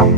Hello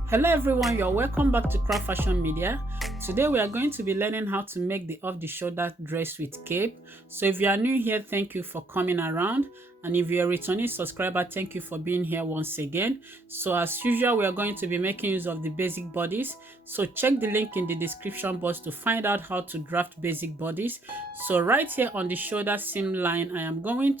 everyone, you're welcome back to Craft Fashion Media. Today we are going to be learning how to make the off-the-shoulder dress with cape. So if you are new here, thank you for coming around, and if you're a returning subscriber, thank you for being here once again. So as usual, we are going to be making use of the basic bodies. So check the link in the description box to find out how to draft basic bodies. So right here on the shoulder seam line, I am going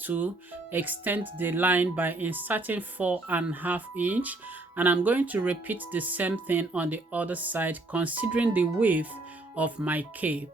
to extend the line by inserting 4.5 inch, and I'm going to repeat the same thing on the other side, considering the width of my cape.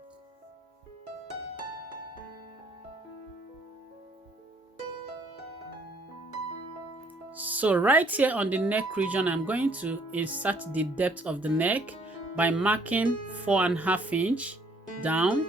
So right here on the neck region, I'm going to insert the depth of the neck by marking 4.5 inch down.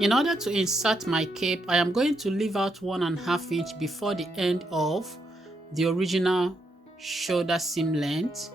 In order to insert my cape, I am going to leave out 1.5 inch before the end of the original shoulder seam length,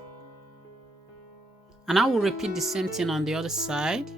and I will repeat the same thing on the other side.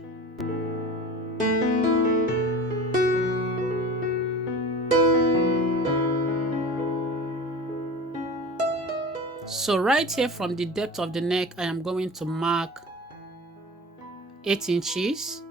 So right here from the depth of the neck, I am going to mark 8 inches.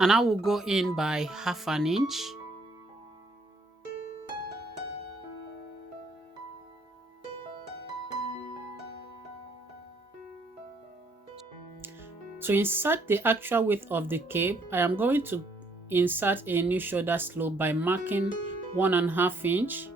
And I will go in by 1/2 inch. To insert the actual width of the cape, I am going to insert a new shoulder slope by marking 1.5 inch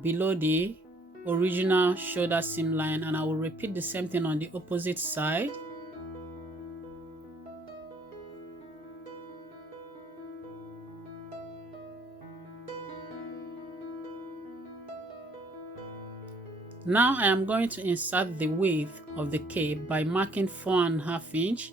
below the original shoulder seam line, and I will repeat the same thing on the opposite side. Now I am going to insert the width of the cape by marking 4.5 inch.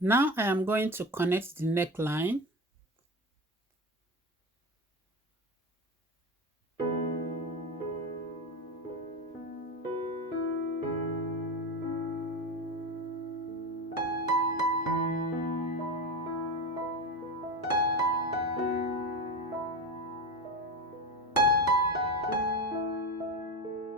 Now I am going to connect the neckline.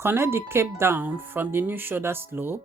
Connect the cape down from the new shoulder slope.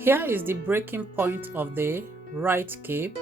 Here is the breaking point of the right cape,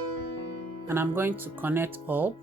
and I'm going to connect up.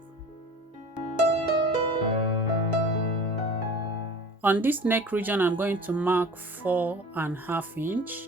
On this neck region, I'm going to mark 4.5 inch.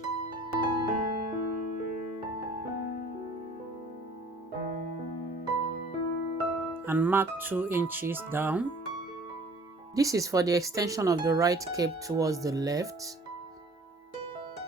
And mark 2 inches down. This is for the extension of the right cape towards the left,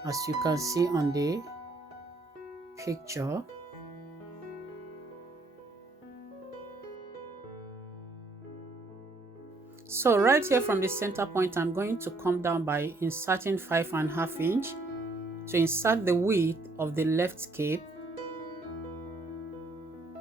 as you can see on the picture. So right here from the center point, I'm going to come down by inserting 5.5 inch to insert the width of the left cape,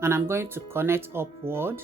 and I'm going to connect upward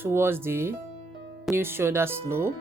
towards the new shoulder slope.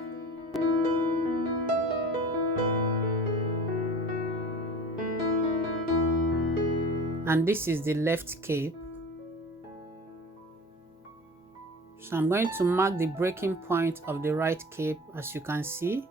and this is the left cape. So I'm going to mark the breaking point of the right cape, as you can see,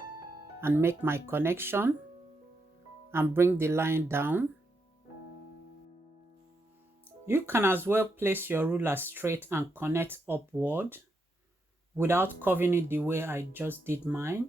and make my connection and bring the line down. You can as well place your ruler straight and connect upward without curving it the way I just did mine.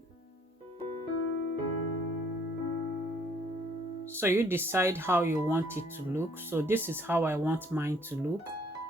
So you decide how you want it to look. So this is how I want mine to look.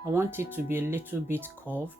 I want it to be a little bit curved.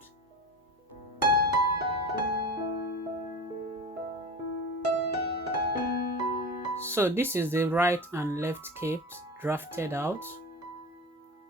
So this is the right and left capes drafted out.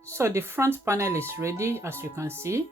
So the front panel is ready, as you can see.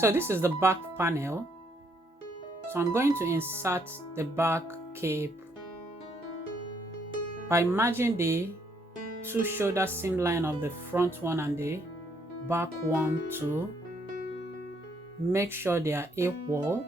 So this is the back panel. So I'm going to insert the back cape by merging the two shoulder seam line of the front one and the back one to make sure they are equal.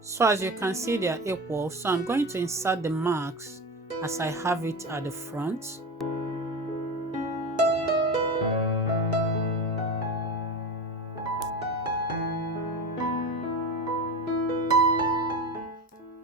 So as you can see, they are equal. So I'm going to insert the marks as I have it at the front.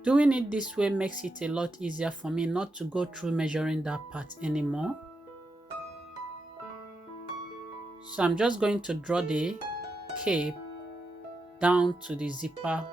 Doing it this way makes it a lot easier for me not to go through measuring that part anymore. So I'm just going to draw the cape down to the zipper.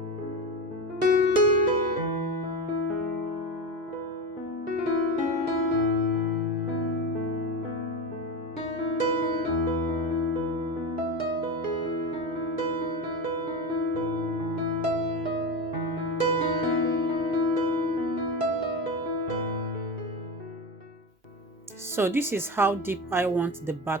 So this is how deep I want the back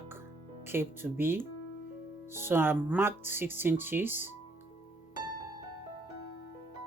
cape to be. So I marked 6 inches.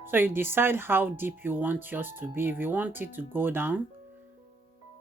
So you decide how deep you want yours to be. If you want it to go down,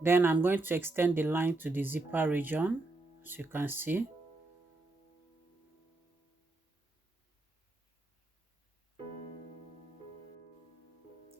then I'm going to extend the line to the zipper region, as you can see.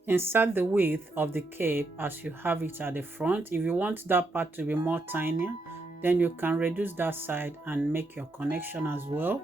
Insert the width of the cape as you have it at the front. If you want that part to be more tiny, then you can reduce that side and make your connection as well.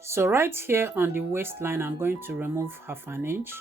So right here on the waistline, I'm going to remove 1/2 inch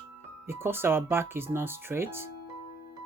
because our back is not straight.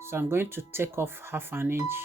So I'm going to take off 1/2 inch.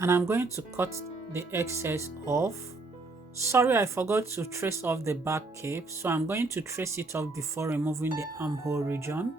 And I'm going to cut the excess off. Sorry, I forgot to trace off the back cape, so I'm going to trace it off before removing the armhole region.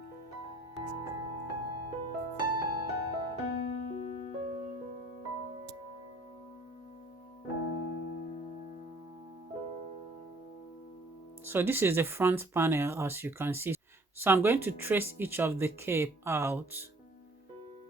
So this is the front panel, as you can see. So I'm going to trace each of the cape out,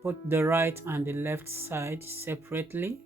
both the right and the left side separately.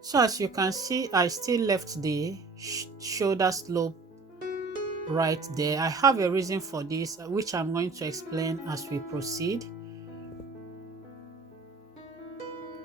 So as you can see, I still left the shoulder slope right there. I have a reason for this, which I'm going to explain as we proceed.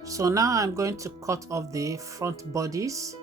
So now I'm going to cut off the front bodies.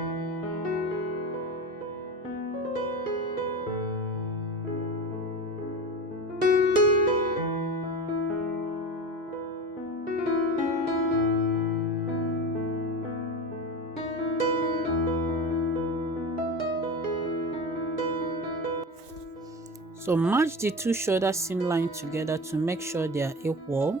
So match the two shoulder seam lines together to make sure they are equal.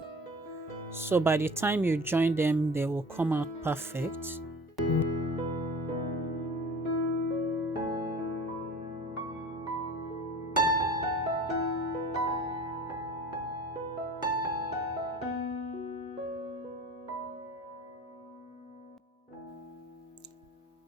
So by the time you join them, they will come out perfect.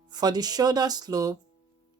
For the shoulder slope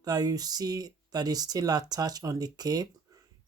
that you see that is still attached on the cape,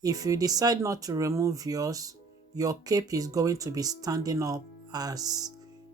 if you decide not to remove yours, your cape is going to be standing up as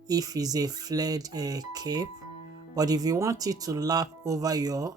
if it's a flared cape. But if you want it to lap over your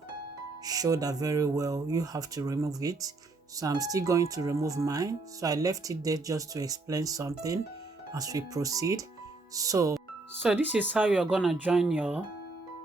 shoulder very well, you have to remove it. So I'm still going to remove mine. So I left it there just to explain something as we proceed. So this is how you're gonna join your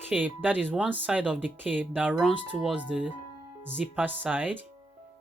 cape. That is one side of the cape that runs towards the zipper side.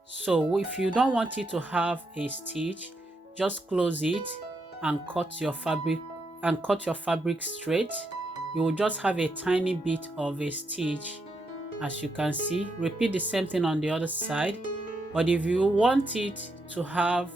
So if you don't want it to have a stitch, just close it and cut your fabric straight. You will just have a tiny bit of a stitch, as you can see. Repeat the same thing on the other side. But if you want it to have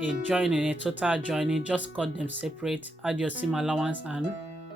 a joining, a total joining, just cut them separate, add your seam allowance and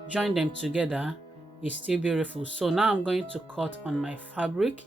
join them together. It's still beautiful. So now I'm going to cut on my fabric,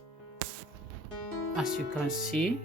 as you can see.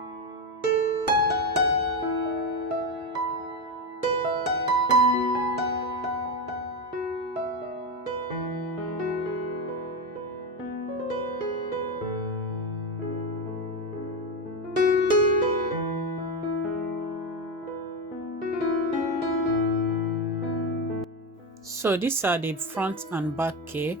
So these are the front and back cape.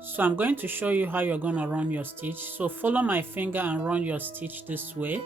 So I'm going to show you how you're going to run your stitch. So follow my finger and run your stitch this way.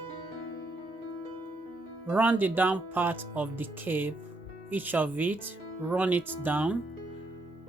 Run the down part of the cape, each of it, run it down.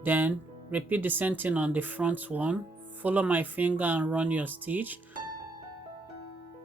Then repeat the same thing on the front one. Follow my finger and run your stitch.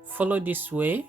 Follow this way,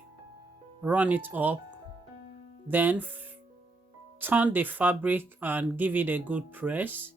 run it up, then turn the fabric and give it a good press.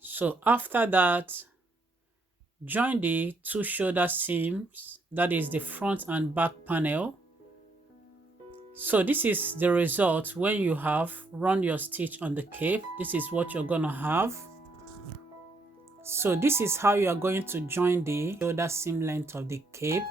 So after that, join the two shoulder seams, that is the front and back panel. So this is the result when you have run your stitch on the cape. This is what you're gonna have. So this is how you are going to join the shoulder seam length of the cape.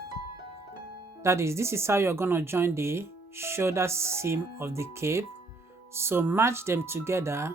That is, this is how you're gonna join the shoulder seam of the cape. So match them together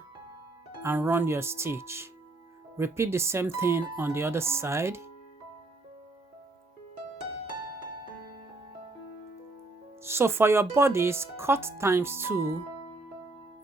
and run your stitch. Repeat the same thing on the other side. So for your bodies, cut ×2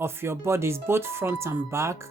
of your bodies, both front and back,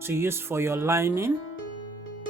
to use for your lining.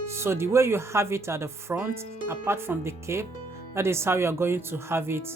So the way you have it at the front, apart from the cape, that is how you are going to have it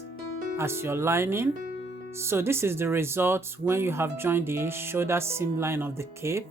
as your lining. So this is the result when you have joined the shoulder seam line of the cape.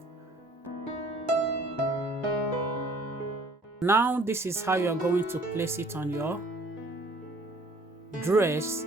Now this is how you are going to place it on your dress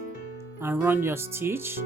and run your stitch.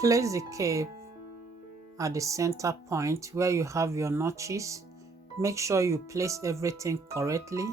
Place the cape at the center point where you have your notches. Make sure you place everything correctly,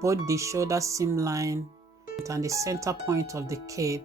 both the shoulder seam line and the center point of the cape.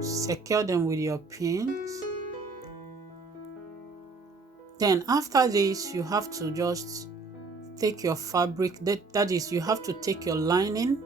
Secure them with your pins. Then after this, you have to just take your fabric, that is, you have to take your lining.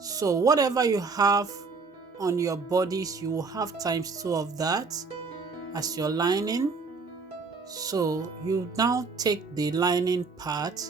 So whatever you have on your bodies, you will have ×2 of that as your lining. So you now take the lining part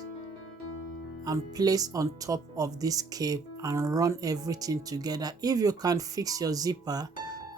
and place on top of this cape and run everything together. If you can fix your zipper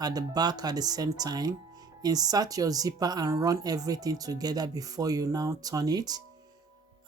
at the back at the same time, insert your zipper and run everything together before you now turn it.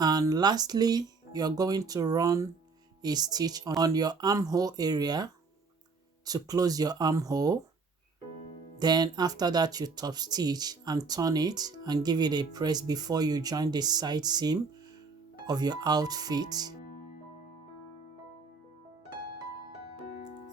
And lastly, you're going to run a stitch on your armhole area to close your armhole. Then after that, you top stitch and turn it and give it a press before you join the side seam of your outfit.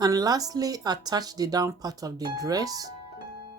And lastly, attach the down part of the dress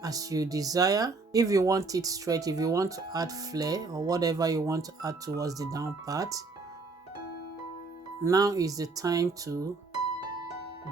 as you desire. If you want it straight, if you want to add flare or whatever you want to add towards the down part, now is the time to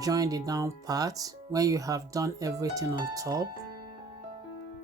join the down part when you have done everything on top.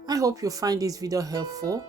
I hope you find this video helpful.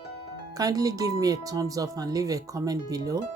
Kindly give me a thumbs up and leave a comment below.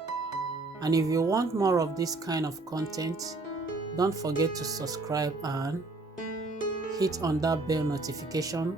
And if you want more of this kind of content, don't forget to subscribe and hit on that bell notification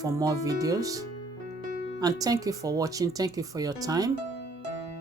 for more videos. And thank you for watching. Thank you for your time.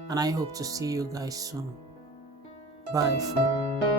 And I hope to see you guys soon. Bye.